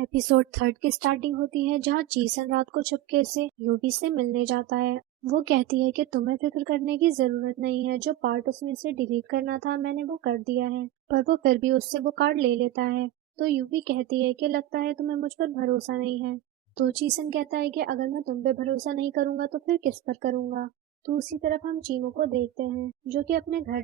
Episode 3 की starting होती है जहाँ जीसन रात को चुपके से यूवी से मिलने जाता है। वो कहती है कि तुम्हें फिक्र करने की जरूरत नहीं है, जो पार्ट उसमें से डिलीट करना था मैंने वो कर दिया है। पर वो फिर भी उससे वो कार्ड ले लेता है। तो यूवी कहती है कि लगता है तुम्हें मुझ पर भरोसा नहीं है। तो जीसन कहता है कि अगर मैं तुम पे भरोसा नहीं करूंगा तो फिर किस पर करूंगा। तो उसी तरफ हम चीमू को देखते हैं जो कि अपने घर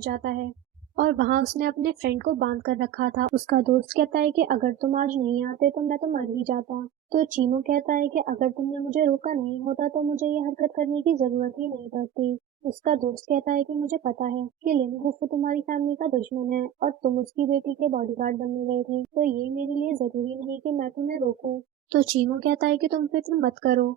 जाता है और वहां उसने अपने फ्रेंड को बांध कर रखा था। उसका दोस्त कहता है कि अगर तुम आज नहीं आते तो मैं तो मर ही जाता। तो चीमू कहता है कि अगर तुमने मुझे रोका नहीं होता तो मुझे ये हरकत करने की जरूरत ही नहीं पड़ती। उसका दोस्त कहता है कि मुझे पता है कि लिन फुफू तुम्हारी फैमिली का दुश्मन है और तुम उसकी बेटी के बॉडीगार्ड बनने गए थे, तो ये मेरे लिए जरूरी नहीं कि मैं तुम्हें रोकूं। तो चीमू कहता है कि तुम फिक्र मत करो,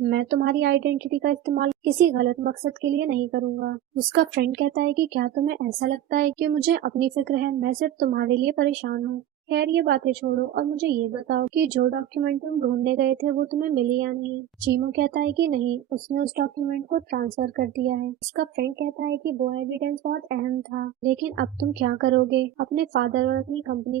मैं तुम्हारी आइडेंटिटी का इस्तेमाल किसी गलत मकसद के लिए नहीं करूंगा। उसका फ्रेंड कहता है कि क्या तुम्हें ऐसा लगता है कि मुझे अपनी फिक्र है, मैं सिर्फ तुम्हारे लिए परेशान हूँ। खैर ये बातें छोड़ो और मुझे ये बताओ कि जो डॉक्यूमेंट तुम ढूंढने गए थे वो तुम्हें मिली या नहीं। चीमू कहता है कि नहीं, उसने उस डॉक्यूमेंट को ट्रांसफर कर दिया है। उसका फ्रेंड कहता है कि वो एविडेंस बहुत अहम था, लेकिन अब तुम क्या करोगे, अपने फादर और अपनी कंपनी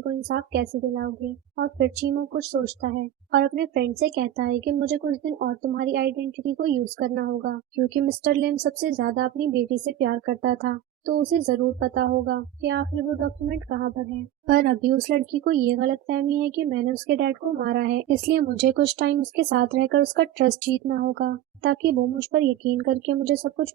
को इंसाफ कैसे दिलाओगे। और फिर चीमू कुछ सोचता है और अपने फ्रेंड से कहता है कि मुझे कुछ दिन और तुम्हारी आइडेंटिटी को यूज करना होगा, क्योंकि मिस्टर लिन सबसे ज्यादा अपनी बेटी से प्यार करता था, तो उसे जरूर पता होगा कि आखिर वो डॉक्यूमेंट कहाँ पर है। पर अभी उस लड़की को ये गलतफहमी है कि मैंने उसके डैड को मारा है, इसलिए मुझे कुछ टाइम उसके साथ रहकर उसका ट्रस्ट जीतना होगा ताकि वो मुझ पर यकीन करके मुझे सब कुछ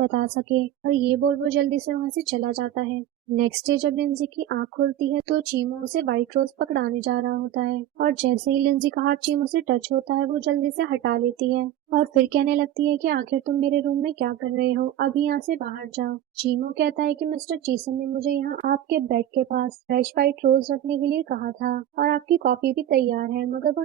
बता सके। और ये बोल वो जल्दी से वहाँ से चला जाता है। नेक्स्ट डे जब लिंजी की आंख खुलती है तो चीमू उसे व्हाइट रोज पकड़ाने जा रहा होता है, और जैसे ही लिंजी का हाथ चीमू से टच होता है वो जल्दी से हटा लेती है और फिर कहने लगती है कि आखिर तुम मेरे रूम में क्या कर रहे हो, अभी यहाँ से बाहर जाओ। चीमू कहता है कि मिस्टर चीसन ने मुझे यहाँ आपके बेड के पास फ्रेश व्हाइट रोज रखने के लिए कहा था और आपकी कॉफी भी तैयार है, मगर वो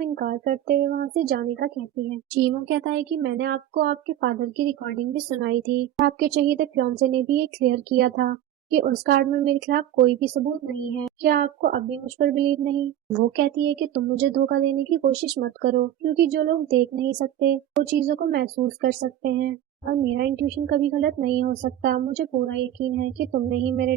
इनकार करते हुए वहाँ से जाने का कहती है। चीमू कहता है कि मैंने आपको आपके फादर की रिकॉर्डिंग भी सुनाई थी, आपके चहेते फियांसे ने भी ये क्लियर किया था कि उस कार्ड में मेरे खिलाफ कोई भी सबूत नहीं है। क्या आपको अब भी मुझ पर बिलीव नहीं। वो कहती है कि तुम मुझे धोखा देने की कोशिश मत करो, क्योंकि जो लोग देख नहीं सकते वो चीजों को महसूस कर सकते हैं, और मेरा इंट्यूशन कभी गलत नहीं हो सकता। मुझे पूरा यकीन है कि तुमने ही मेरे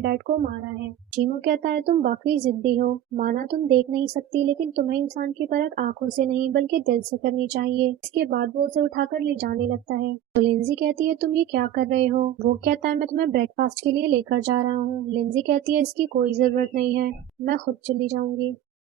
डैड को मारा है। चीमू कहता है तुम वाकई जिद्दी हो, माना तुम देख नहीं सकती, लेकिन तुम्हें इंसान की परख आंखों से नहीं बल्कि दिल से करनी चाहिए। इसके बाद वो उसे उठाकर ले जाने लगता है। तो लिंजी कहती है तुम ये क्या कर रहे हो। वो कहता है मैं तुम्हें ब्रेकफास्ट के लिए लेकर जा रहा हूँ। लिंजी कहती है इसकी कोई जरूरत नहीं है, मैं खुद चली जाऊंगी।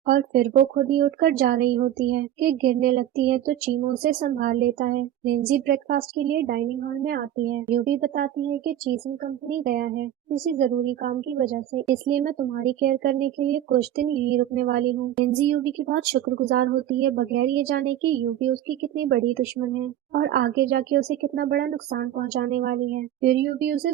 और फिर वो खुद ही उठकर जा रही होती है कि गिरने लगती है तो चीमू उसे संभाल लेता है। लिंजी ब्रेकफास्ट के लिए डाइनिंग हॉल में आती है। यूवी बताती है कि चीसन कंपनी गया है किसी जरूरी काम की वजह से, इसलिए मैं तुम्हारी केयर करने के लिए कुछ दिन यहीं रुकने वाली हूँ। लिंजी यूवी की बहुत शुक्रगुजार होती है, बगैर ये जाने कि यूवी उसकी कितनी बड़ी दुश्मन है और आगे जाके उसे कितना बड़ा नुकसान पहुंचाने वाली है। फिर यूवी उसे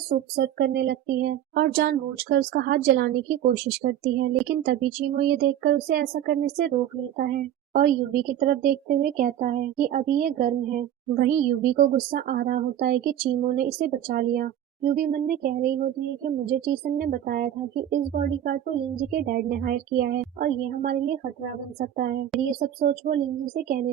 सूप सर्व करने लगती है और जानबूझकर उसका हाथ जलाने की कोशिश करती है, लेकिन तभी चीमू ये देखकर उसे ऐसा करने से रोक लेता है और यूवी की तरफ देखते हुए कहता है कि अभी ये गर्म है। वहीं यूवी को गुस्सा आ रहा होता है कि चीमू ने इसे बचा लिया। यूवी मन में कह रही होती है कि मुझे चीसन ने बताया था कि इस बॉडीगार्ड को लिंजी के डैड ने हायर किया है और ये हमारे लिए खतरा बन सकता है। फिर ये सब सोच वो लिंजी से कहने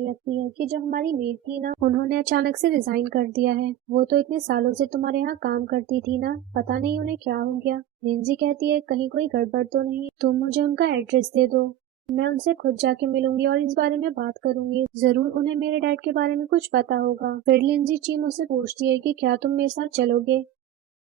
लगती है कि जो हमारी मेड थी ना, उन्होंने अचानक से रिजाइन कर दिया है। वो तो इतने सालों से तुम्हारे यहाँ काम करती थी ना, पता नहीं उन्हें क्या हो गया। लिंजी कहती है कहीं कोई गड़बड़ तो नहीं, तुम मुझे उनका एड्रेस दे दो, मैं उनसे खुद जाके मिलूंगी और इस बारे में बात करूंगी। जरूर उन्हें मेरे डैड के बारे में कुछ पता होगा। फिर लिंजी चीमू से पूछती है कि क्या तुम मेरे साथ चलोगे।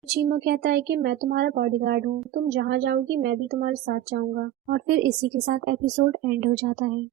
चीमू कहता है कि मैं तुम्हारा बॉडीगार्ड हूँ, तुम जहाँ जाओगी मैं भी तुम्हारे साथ जाऊंगा। और फिर इसी के साथ एपिसोड एंड हो जाता है।